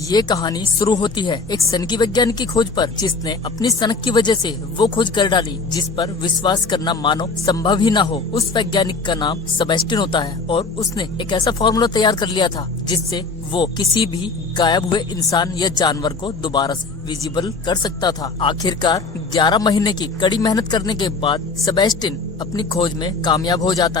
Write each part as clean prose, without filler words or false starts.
ये कहानी शुरू होती है एक सनकी वैज्ञानिक की खोज पर, जिसने अपनी सनक की वजह से वो खोज कर डाली जिस पर विश्वास करना मानो संभव ही ना हो। उस वैज्ञानिक का नाम सेबेस्टियन होता है और उसने एक ऐसा फॉर्मूला तैयार कर लिया था जिससे वो किसी भी गायब हुए इंसान या जानवर को दोबारा से विजिबल कर सकता था। आखिरकार 11 महीने की कड़ी मेहनत करने के बाद सेबेस्टियन अपनी खोज में कामयाब हो जाता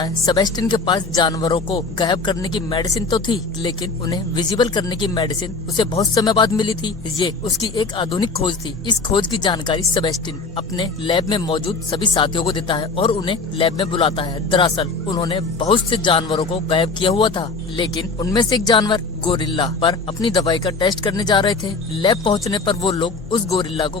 है। सेबेस्टियन के पास जानवरों को गायब करने की मेडिसिन तो थी, लेकिन उन्हें विजिबल करने की मेडिसिन उसे बहुत समय बाद मिली थी। ये उसकी एक आधुनिक खोज थी। इस खोज की जानकारी सेबेस्टियन अपने लैब में मौजूद सभी साथियों को देता है और उन्हें लैब में बुलाता है। दरअसल उन्होंने बहुत से जानवरों को गायब किया हुआ था, लेकिन उनमें से एक जानवर गोरिल्ला पर अपनी दवाई का टेस्ट करने जा रहे थे। लैब पहुंचने पर वो लोग उस गोरिल्ला को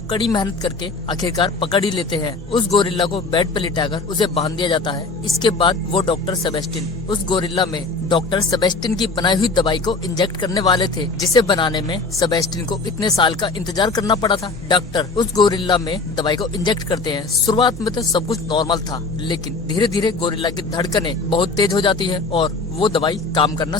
कड़ी मेहनत करके आखिरकार पकड़ ही लेते हैं। उस गोरिल्ला को बेड पर लिटाकर उसे बांध दिया जाता है। इसके बाद वो डॉक्टर सेबेस्टियन उस गोरिल्ला में डॉक्टर सेबेस्टियन की बनाई हुई दवाई को इंजेक्ट करने वाले थे, जिसे बनाने में सेबेस्टियन को इतने साल का इंतजार करना पड़ा था। डॉक्टर उस गोरिल्ला में दवाई को इंजेक्ट करते हैं। शुरुआत में तो सब कुछ नॉर्मल था, लेकिन धीरे धीरे गोरिल्ला की धड़कनें बहुत तेज हो जाती है और वो दवाई काम करना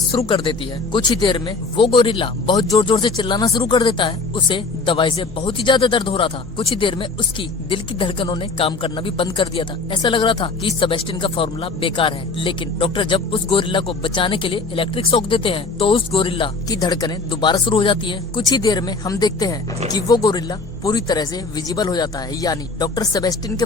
शुरू कर देती है। कुछ ही देर में वो गोरिल्ला बहुत जोर जोर से चिल्लाना शुरू कर देता है। उसे दवाई से बहुत ही ज्यादा दर्द हो रहा था। कुछ ही देर में उसकी दिल की धड़कनों ने काम करना भी बंद कर दिया था। ऐसा लग रहा था कि सेबेस्टियन का फॉर्मूला बेकार है, लेकिन डॉक्टर जब उस गोरिल्ला को बचाने के लिए इलेक्ट्रिक शॉक देते हैं तो उस गोरिल्ला की धड़कनें दोबारा शुरू हो जाती है। कुछ ही देर में हम देखते हैं कि वो गोरिल्ला पूरी तरह से विजिबल हो जाता है, यानी डॉक्टर सेबेस्टियन के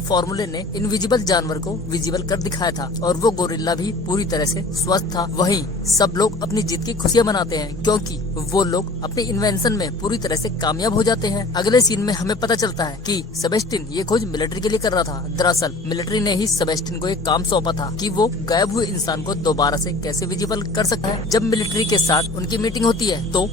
फॉर्मूले ने इनविजिबल जानवर को विजिबल कर दिखाया था और वो गोरिल्ला भी पूरी तरह से स्वस्थ था। वहीं सब लोग अपनी जीत की खुशियां मनाते हैं, क्योंकि वो लोग अपने इन्वेंशन में पूरी तरह से कामयाब हो जाते हैं। अगले सीन में हमें पता चलता है कि सेबेस्टियन ये खोज मिलिट्री के लिए कर रहा था। दरअसल मिलिट्री ने ही सेबेस्टियन को एक काम सौंपा था कि वो गायब हुए इंसान को दोबारा से कैसे विजिबल कर सकता है। जब मिलिट्री के साथ उनकी मीटिंग होती है तो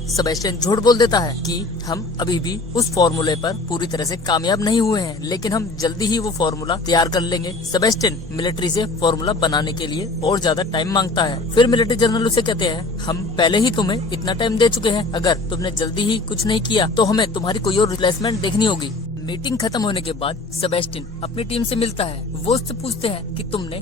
सेबेस्टियन झूठ बोल देता है कि हम अभी भी उस फॉर्मूले पर पूरी तरह से कामयाब नहीं हुए हैं, लेकिन हम जल्दी ही वो फॉर्मूला तैयार कर लेंगे। सेबेस्टियन मिलिट्री से फॉर्मूला बनाने के लिए और ज्यादा टाइम मांगता है। फिर मिलिट्री जनरल उसे कहते हैं, हम पहले ही तुम्हें इतना टाइम दे चुके हैं, अगर तुमने जल्दी ही कुछ नहीं किया तो हमें तुम्हारी कोई और रिप्लेसमेंट देखनी होगी। मीटिंग खत्म होने के बाद सेबेस्टियन अपनी टीम से मिलता है। वो उससे पूछते हैं कि तुमने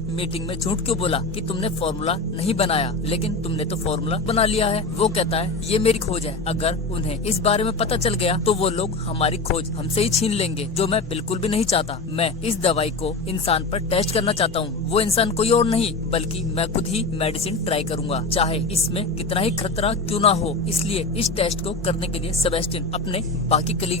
मीटिंग में झूठ क्यों बोला कि तुमने फॉर्मूला नहीं बनाया, लेकिन तुमने तो फॉर्मूला बना लिया है। वो कहता है, ये मेरी खोज है, अगर उन्हें इस बारे में पता चल गया तो वो लोग हमारी खोज हमसे ही छीन लेंगे, जो मैं बिल्कुल भी नहीं चाहता। मैं इस दवाई को इंसान पर टेस्ट करना चाहता हूँ। वो इंसान कोई और नहीं बल्कि मैं खुद ही मेडिसिन ट्राई करूंगा, चाहे इसमें कितना ही खतरा क्यों ना हो। इसलिए इस टेस्ट को करने के लिए सेबेस्टियन अपने बाकी कलीग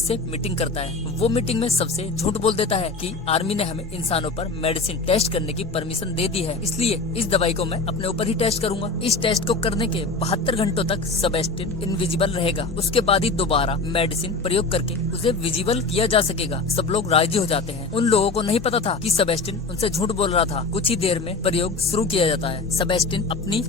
से मीटिंग करता है। वो मीटिंग में सबसे झूठ बोल देता है कि आर्मी ने हमें इंसानों पर मेडिसिन टेस्ट करने की परमिशन दे दी है, इसलिए इस दवाई को मैं अपने ऊपर ही टेस्ट करूंगा। इस टेस्ट को करने के 72 घंटों तक सेबेस्टियन इनविजिबल रहेगा। उसके बाद ही दोबारा मेडिसिन प्रयोग करके उसे विजिबल किया जा सकेगा। सब लोग राजी हो जाते हैं। उन लोगों को नहीं पता था कि सेबेस्टियन उनसे झूठ बोल रहा था। कुछ ही देर में प्रयोग शुरू किया जाता है। सेबेस्टियन अपनी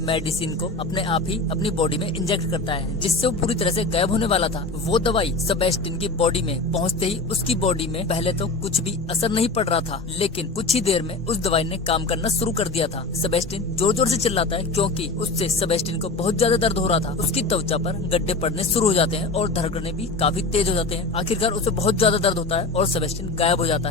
मेडिसिन को अपने आप ही अपनी बॉडी में इंजेक्ट करता है, जिससे वो पूरी तरह से गायब होने वाला था। वो दवाई सेबेस्टियन की बॉडी में पहुँचते ही उसकी बॉडी में पहले तो कुछ भी असर नहीं पड़ रहा था, लेकिन कुछ ही देर में उस दवाई ने काम करना शुरू कर दिया था। सेबेस्टियन जोर जोर से चिल्लाता है, क्योंकि उससे सेबेस्टियन को बहुत ज्यादा दर्द हो रहा था। उसकी त्वचा पर गड्ढे पड़ने शुरू हो जाते हैं और धड़कनें भी काफी तेज हो जाते हैं। आखिरकार उसे बहुत ज्यादा दर्द होता है और सेबेस्टियन गायब हो जाता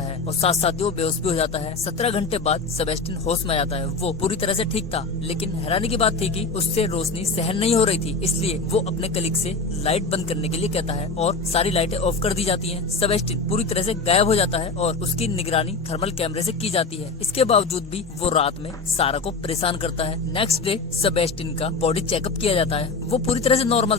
है और साथ साथ वो बेहोश भी हो जाता है। 17 घंटे बाद सेबेस्टियन होश में आता है। वो पूरी तरह से ठीक था, लेकिन हैरानी की बात थी कि उससे रोशनी सहन नहीं हो रही थी, इसलिए वो अपने कलीग से लाइट बंद करने के लिए कहता है और सारी लाइटें ऑफ कर दी जाती हैं। सेबेस्टियन पूरी तरह से गायब हो जाता है और उसकी निगरानी थर्मल कैमरे से की जाती है। इसके बावजूद भी वो रात में सारा को परेशान करता है। नेक्स्ट डे सेबेस्टियन का बॉडी चेकअप किया जाता है। वो पूरी तरह से नॉर्मल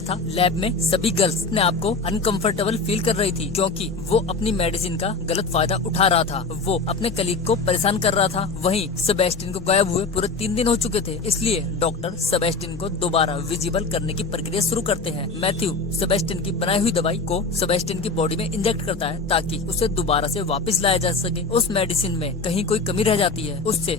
था। लैब में सभी गर्ल्स ने आपको अनकंफर्टेबल फील कर रही थी, क्योंकि वो अपनी मेडिसिन का गलत फायदा उठा रहा था। वो अपने कलीग को परेशान कर रहा था। वहीं सेबेस्टियन को गायब हुए पूरे 3 दिन हो चुके थे, इसलिए डॉक्टर सेबेस्टियन को दोबारा विजिबल करने की प्रक्रिया शुरू करते हैं। मैथ्यू सेबेस्टियन की बनाई हुई दवाई को सेबेस्टियन की बॉडी में इंजेक्ट करता है ताकि उसे दोबारा से वापस लाया जा सके। उस मेडिसिन में कहीं कोई कमी रह जाती है, उससे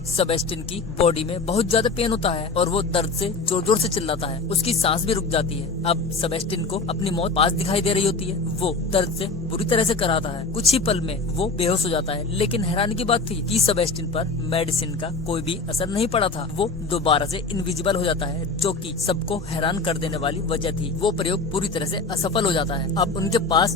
सेबेस्टियन की बॉडी में बहुत ज्यादा पेन होता है और वो दर्द से जोर जोर से चिल्लाता है। उसकी सांस भी रुक जाती है। अब सेबेस्टियन को अपनी मौत पास दिखाई दे रही होती है। वो दर्द से बुरी तरह से कराता है। कुछ ही पल में वो बेहोश हो जाता है, लेकिन हैरानी की बात थी कि सेबेस्टियन पर मेडिसिन का कोई भी असर नहीं पड़ा था। वो दोबारा से इनविजिबल हो जाता है, जो कि सबको हैरान कर देने वाली वजह थी। वो प्रयोग पूरी तरह से असफल हो जाता है। अब उनके पास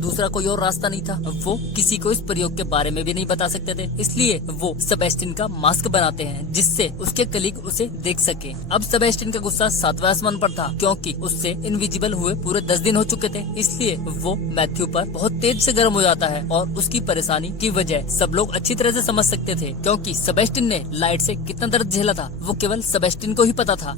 दूसरा कोई और रास्ता नहीं था। वो किसी को इस प्रयोग के बारे में भी नहीं बता सकते थे, इसलिए वो सेबेस्टियन का मास्क बनाते हैं जिससे उसके कलीग उसे देख सके। अब सेबेस्टियन का गुस्सा 7वें आसमान पर था क्योंकि उससे इनविजिबल हुए पूरे 10 दिन हो चुके थे, इसलिए वो मैथ्यू पर बहुत तेज से गर्म हो जाता है और उसकी परेशानी की वजह सब लोग अच्छी तरह से समझ सकते थे क्योंकि सेबेस्टियन ने लाइट से कितना दर्द झेला था वो केवल सेबेस्टियन को ही पता था,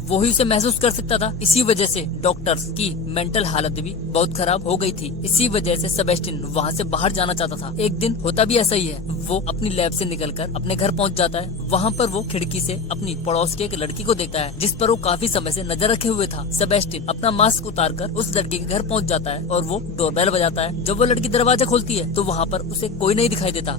वो ही उसे महसूस कर सकता था। इसी वजह से डॉक्टर्स की मेंटल हालत भी बहुत खराब हो गई थी। इसी वजह से सेबेस्टियन वहाँ से बाहर जाना चाहता था। एक दिन होता भी ऐसा ही है, वो अपनी लैब से निकलकर अपने घर पहुँच जाता है। वहाँ पर वो खिड़की से अपनी पड़ोस की एक लड़की को देखता है जिस पर वो काफी समय से नजर रखे हुए था। सेबेस्टियन अपना मास्क उतारकर उस लड़की के घर पहुँच जाता है और वो डोरबेल बजाता है। जब वो लड़की दरवाजा खोलती है तो वहाँ पर उसे कोई नहीं दिखाई देता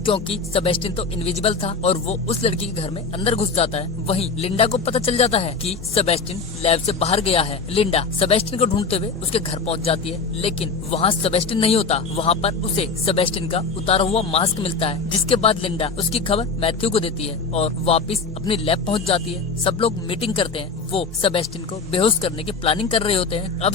क्योंकि सेबेस्टियन तो इनविजिबल था और वो उस लड़की के घर में अंदर घुस जाता है। वहीं लिंडा को पता चल जाता है कि सेबेस्टियन लैब से बाहर गया है। लिंडा सेबेस्टियन को ढूंढते हुए उसके घर पहुंच जाती है, लेकिन वहाँ सेबेस्टियन नहीं होता। वहाँ पर उसे सेबेस्टियन का उतारा हुआ मास्क मिलता है, जिसके बाद लिंडा उसकी खबर मैथ्यू को देती है और वापस अपनी लैब पहुंच जाती है। सब लोग मीटिंग करते हैं, वो सेबेस्टियन को बेहोश करने की प्लानिंग कर रहे होते हैं। अब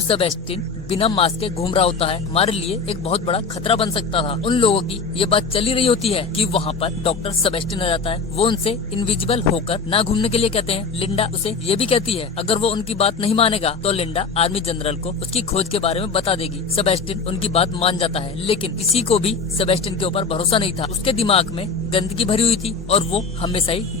सेबेस्टियन बिना मास्क के घूम रहा होता है, हमारे लिए एक बहुत बड़ा खतरा बन सकता था। उन लोगों की ये बात चली रही होती है कि वहाँ पर डॉक्टर सेबेस्टियन आ जाता है। वो उनसे इनविजिबल होकर ना घूमने के लिए कहते हैं। लिंडा उसे ये भी कहती है अगर वो उनकी बात नहीं मानेगा तो लिंडा आर्मी जनरल को उसकी खोज के बारे में बता देगी। सेबेस्टियन उनकी बात मान जाता है, लेकिन किसी को भी सेबेस्टियन के ऊपर भरोसा नहीं था। उसके दिमाग में गंदगी भरी हुई थी और वो हमेशा ही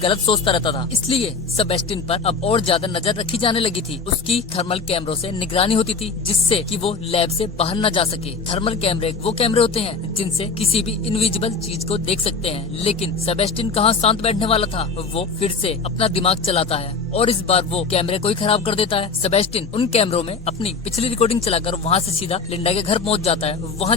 गलत सोचता रहता था, इसलिए सेबेस्टियन पर अब और ज्यादा नजर रखी जाने लगी थी। उसकी थर्मल कैमरों से निगरानी होती थी जिससे कि वो लैब से बाहर न जा सके। थर्मल कैमरे वो कैमरे होते हैं जिनसे किसी भी इनविजिबल चीज को देख सकते हैं, लेकिन सेबेस्टियन कहाँ शांत बैठने वाला था। वो फिर से अपना दिमाग चलाता है और इस बार वो कैमरे को ही खराब कर देता है। सेबेस्टियन उन कैमरों में अपनी पिछली रिकॉर्डिंग चलाकर वहाँ से सीधा लिंडा के घर पहुँच जाता है। वहाँ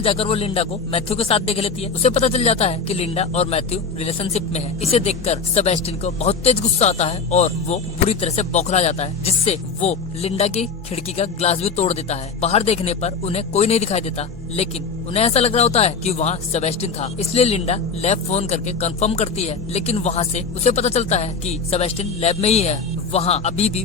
जाकर वो लिंडा को मैथ्यू के साथ देख लेती है। उसे पता चल जाता है कि लिंडा और मैथ्यू रिलेशनशिप में है। इसे देखकर सेबेस्टियन को बहुत तेज गुस्सा आता है और वो बुरी तरह से बौखला जाता है, जिससे वो लिंडा की खिड़की का ग्लास भी तोड़ देता है। बाहर देखने पर उन्हें कोई नहीं दिखाई देता, लेकिन उन्हें ऐसा लग रहा होता है कि वहाँ सेबेस्टियन था, इसलिए लिंडा लैब फोन करके कंफर्म करती है। लेकिन वहाँ से उसे पता चलता है कि सेबेस्टियन लैब में ही है। वहाँ अभी भी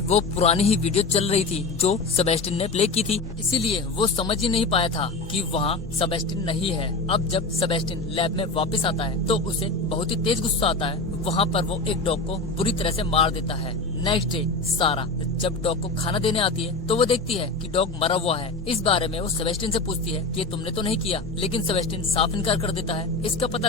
वो पुरानी ही वीडियो चल रही थी जो सेबेस्टियन ने प्ले की थी, इसीलिए वो समझ ही नहीं पाया था कि वहाँ सेबेस्टियन नहीं है। अब जब सेबेस्टियन लैब में वापस आता है तो उसे बहुत ही तेज गुस्सा आता है। वहाँ पर वो एक डॉग को बुरी तरह से मार देता है। नेक्स्ट डे सारा जब डॉग को खाना देने आती है तो वो देखती है कि डॉग मरा हुआ है। इस बारे में वो सेबेस्टियन से पूछती है कि तुमने तो नहीं किया, लेकिन सेबेस्टियन साफ इनकार कर देता है। इसका पता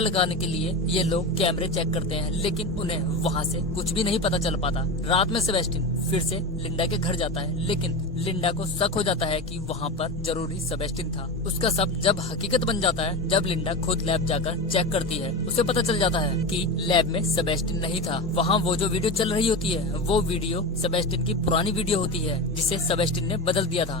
लगाने के लिए ये लोग कैमरे चेक करते हैं, लेकिन उन्हें वहाँ से कुछ भी नहीं पता चल पाता। रात में सेबेस्टियन फिर से लिंडा के घर जाता है, लेकिन लिंडा को शक हो जाता है कि वहाँ पर जरूरी सेबेस्टियन था। उसका शक जब हकीकत बन जाता है जब लिंडा खुद लैब जाकर चेक करती है। उसे पता चल जाता है कि लैब में सेबेस्टियन नहीं था। वहाँ वो जो वीडियो चल रही होती है वो वीडियो सेबेस्टियन की पुरानी वीडियो होती है जिसे सेबेस्टियन ने बदल दिया था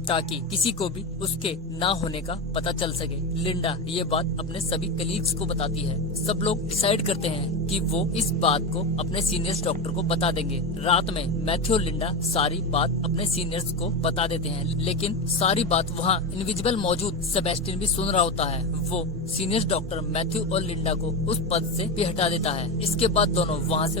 ताकि किसी को भी उसके ना होने का पता चल सके। लिंडा ये बात अपने सभी कलीग्स को बताती है। सब लोग डिसाइड करते हैं कि वो इस बात को अपने सीनियर्स डॉक्टर को बता देंगे। रात में मैथ्यू और लिंडा सारी बात अपने सीनियर्स को बता देते हैं, लेकिन सारी बात वहाँ इनविजिबल मौजूद सेबेस्टियन भी सुन रहा होता है। वो सीनियर्स डॉक्टर मैथ्यू और लिंडा को उस पद से भी हटा देता है। इसके बाद दोनों वहाँ से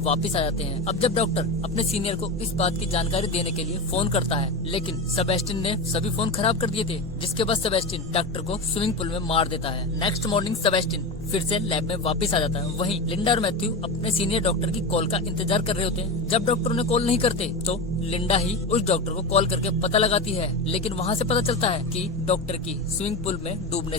वापस आ जाते हैं। अब जब डॉक्टर अपने सीनियर को इस बात की जानकारी देने के लिए फोन करता है, लेकिन सेबेस्टियन ने सभी फोन खराब कर दिए थे, जिसके बाद सेबेस्टियन डॉक्टर को स्विमिंग पूल में मार देता है। नेक्स्ट मॉर्निंग सेबेस्टियन फिर से लैब में वापस आ जाता है। वहीं लिंडा और मैथ्यू अपने सीनियर डॉक्टर की कॉल का इंतजार कर रहे होते हैं। जब डॉक्टर उन्हें कॉल नहीं करते तो लिंडा ही उस डॉक्टर को कॉल करके पता लगाती है, लेकिन वहाँ से पता चलता है कि डॉक्टर की स्विमिंग पूल में डूबने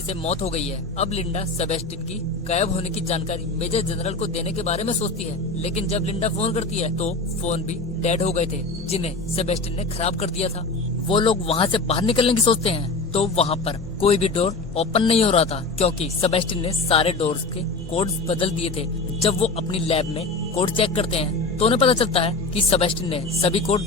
से मौत हो गई है। अब लिंडा सेबेस्टियन की गायब होने की जानकारी मेजर जनरल को देने के बारे में सोचती है, लेकिन जब लिंडा फोन करती है तो फोन भी डेड हो गए थे जिन्हें सेबेस्टियन ने खराब कर दिया था। वो लोग वहाँ से बाहर निकलने की सोचते हैं तो वहाँ पर कोई भी डोर ओपन नहीं हो रहा था क्योंकि सेबेस्टियन ने सारे डोर्स के कोड्स बदल दिए थे। जब वो अपनी लैब में कोड चेक करते हैं तो उन्हें पता चलता है कि सेबेस्टियन ने सभी कोड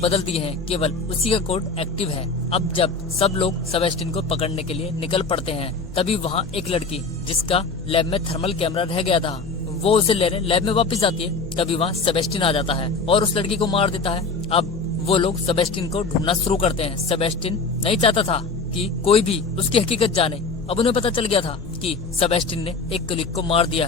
बदल दिए हैं, केवल उसी का कोड एक्टिव है। अब जब सब लोग सेबेस्टियन को पकड़ने के लिए निकल पड़ते हैं, तभी वहाँ एक लड़की जिसका लैब में थर्मल कैमरा रह गया था वो उसे लेने लैब में वापस आती है। तभी वहाँ सेबेस्टियन आ जाता है और उस लड़की को मार देता है। अब वो लोग सेबेस्टियन को ढूंढना शुरू करते हैं। सेबेस्टियन नहीं चाहता था कि कोई भी उसकी हकीकत जाने। अब उन्हें पता चल गया था कि सेबेस्टियन ने एक कलीग को मार दिया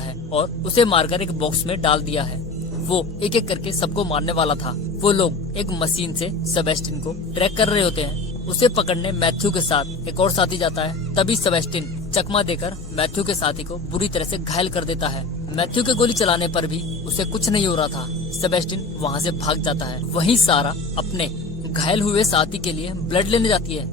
है और उसे मारकर एक बॉक्स में डाल दिया है। वो एक एक करके सबको मारने वाला था। वो लोग एक मशीन से सेबेस्टियन को ट्रैक कर रहे होते हैं। उसे पकड़ने मैथ्यू के साथ एक और साथी जाता है। तभी सेबेस्टियन चकमा देकर मैथ्यू के साथी को बुरी तरह से घायल कर देता है। मैथ्यू के गोली चलाने पर भी उसे कुछ नहीं हो रहा था। सेबेस्टियन वहाँ से भाग जाता है। वहीं सारा अपने घायल हुए साथी के लिए ब्लड लेने जाती है,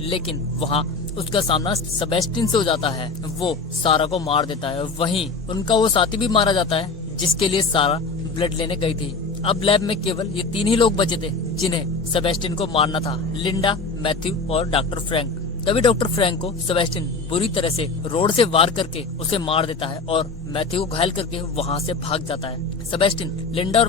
लेकिन वहाँ उसका सामना सेबेस्टियन से हो जाता है। वो सारा को मार देता है। वहीं उनका वो साथी भी मारा जाता है जिसके लिए सारा ब्लड लेने गई थी। अब लैब में केवल ये 3 ही लोग बचे थे जिन्हें सेबेस्टियन को मारना था, लिंडा, मैथ्यू और डॉक्टर फ्रैंक। तभी डॉक्टर फ्रैंक को सेबेस्टियन बुरी तरह से रोड से वार करके उसे मार देता है और मैथ्यू को घायल करके वहाँ से भाग जाता है। सेबेस्टियन लिंडा और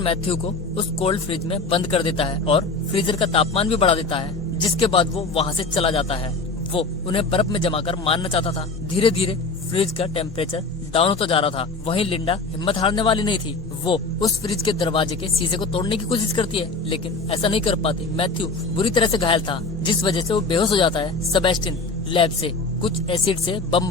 मैथ्यू को उस कोल्ड फ्रिज में बंद कर देता है और फ्रीजर का तापमान भी बढ़ा देता है, जिसके बाद वो वहाँ से चला जाता है। वो उन्हें बर्फ में जमा कर मारना चाहता था। धीरे धीरे फ्रिज का टेम्परेचर डाउन होता जा रहा था। वहीं लिंडा हिम्मत हारने वाली नहीं थी। वो उस फ्रिज के दरवाजे के शीशे को तोड़ने की कोशिश करती है, लेकिन ऐसा नहीं कर पाती। मैथ्यू बुरी तरह से घायल था, जिस वजह से वो बेहोश हो जाता है। सेबेस्टियन लैब से कुछ एसिड से बम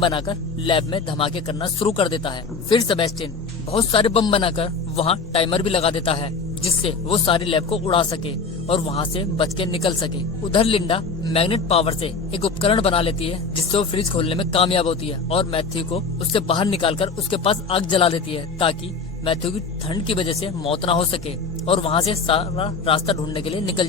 बनाकर लैब में धमाके करना शुरू कर देता है। फिर सेबेस्टियन बहुत सारे बम बनाकर वहाँ टाइमर भी लगा देता है, जिससे वो सारी लैब को उड़ा सके और वहाँ से बच के निकल सके। उधर लिंडा मैग्नेट पावर से एक उपकरण बना लेती है, जिससे वो फ्रिज खोलने में कामयाब होती है और मैथ्यू को उससे बाहर निकालकर उसके पास आग जला देती है, ताकि मैथ्यू की ठंड की वजह से मौत ना हो सके, और वहाँ से सारा रास्ता ढूंढने के लिए निकल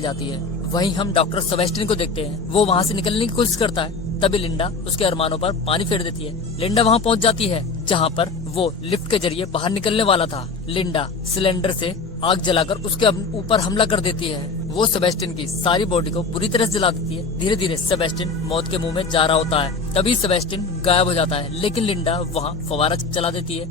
जाती है। वहीं हम डॉक्टर सेबेस्टियन को देखते हैं। वो वहाँ से निकलने की कोशिश करता है, तभी लिंडा उसके अरमानों पर पानी फेर देती है। लिंडा वहाँ पहुँच जाती है जहाँ पर वो लिफ्ट के जरिए बाहर निकलने वाला था। लिंडा सिलेंडर से आग जलाकर उसके ऊपर हमला कर देती है। वो सेबेस्टियन की सारी बॉडी को बुरी तरह से जला देती है। धीरे धीरे सेबेस्टियन मौत के मुंह में जा रहा होता है। तभी सेबेस्टियन गायब हो जाता है, लेकिन लिंडा वहाँ फवारा चला देती है,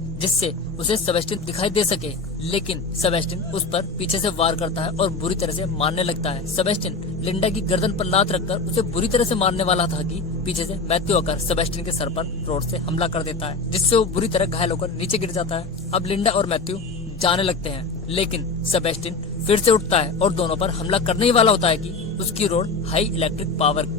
जिससे उसे सेबेस्टियन दिखाई दे सके। लेकिन सेबेस्टियन उस पर पीछे से वार करता है और बुरी तरह से मारने लगता है। सेबेस्टियन लिंडा की गर्दन पर लात रखकर उसे बुरी तरह से मारने वाला था कि पीछे से मैथ्यू आकर सेबेस्टियन के सर पर रोड से हमला कर देता है, जिससे वो बुरी तरह घायल होकर नीचे गिर जाता है। अब लिंडा और मैथ्यू जाने लगते हैं, लेकिन सेबेस्टियन फिर से उठता है और दोनों पर हमला करने ही वाला होता है कि उसकी रोड हाई इलेक्ट्रिक पावर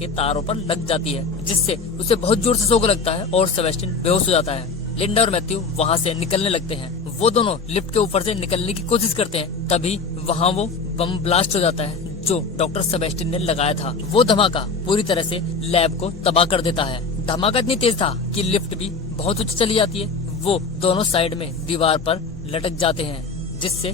के तारों पर लग जाती है, जिससे उसे बहुत जोर से शॉक लगता है और सेबेस्टियन बेहोश हो जाता है। लिंडा और मैथ्यू वहाँ से निकलने लगते हैं। वो दोनों लिफ्ट के ऊपर से निकलने की कोशिश करते हैं, तभी वहाँ वो बम ब्लास्ट हो जाता है जो डॉक्टर सेबेस्टियन ने लगाया था। वो धमाका पूरी तरह से लैब को तबाह कर देता है। धमाका इतनी तेज था कि लिफ्ट भी बहुत ऊंची चली जाती है। वो दोनों साइड में दीवार पर लटक जाते हैं, जिससे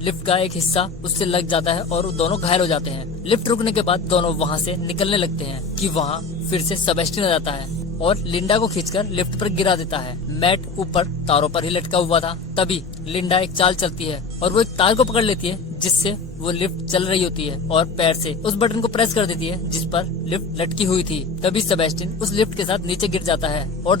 लिफ्ट का एक हिस्सा उससे लग जाता है और दोनों घायल हो जाते हैं। लिफ्ट रुकने के बाद दोनों वहाँ से निकलने लगते हैं कि वहाँ फिर से सेबेस्टियन आ जाता है और लिंडा को खींचकर लिफ्ट पर गिरा देता है। मैट ऊपर तारों पर ही लटका हुआ था। तभी लिंडा एक चाल चलती है और वो एक तार को पकड़ लेती है, जिससे वो लिफ्ट चल रही होती है और पैर से उस बटन को प्रेस कर देती है जिस पर लिफ्ट लटकी हुई थी। तभी सेबेस्टियन उस लिफ्ट के साथ नीचे गिर जाता है और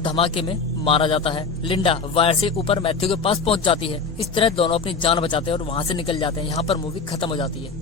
धमाके में मारा जाता है। लिंडा वायर से ऊपर मैथ्यू के पास पहुंच जाती है। इस तरह दोनों अपनी जान बचाते हैं और वहां से निकल जाते हैं। यहाँ पर मूवी खत्म हो जाती है।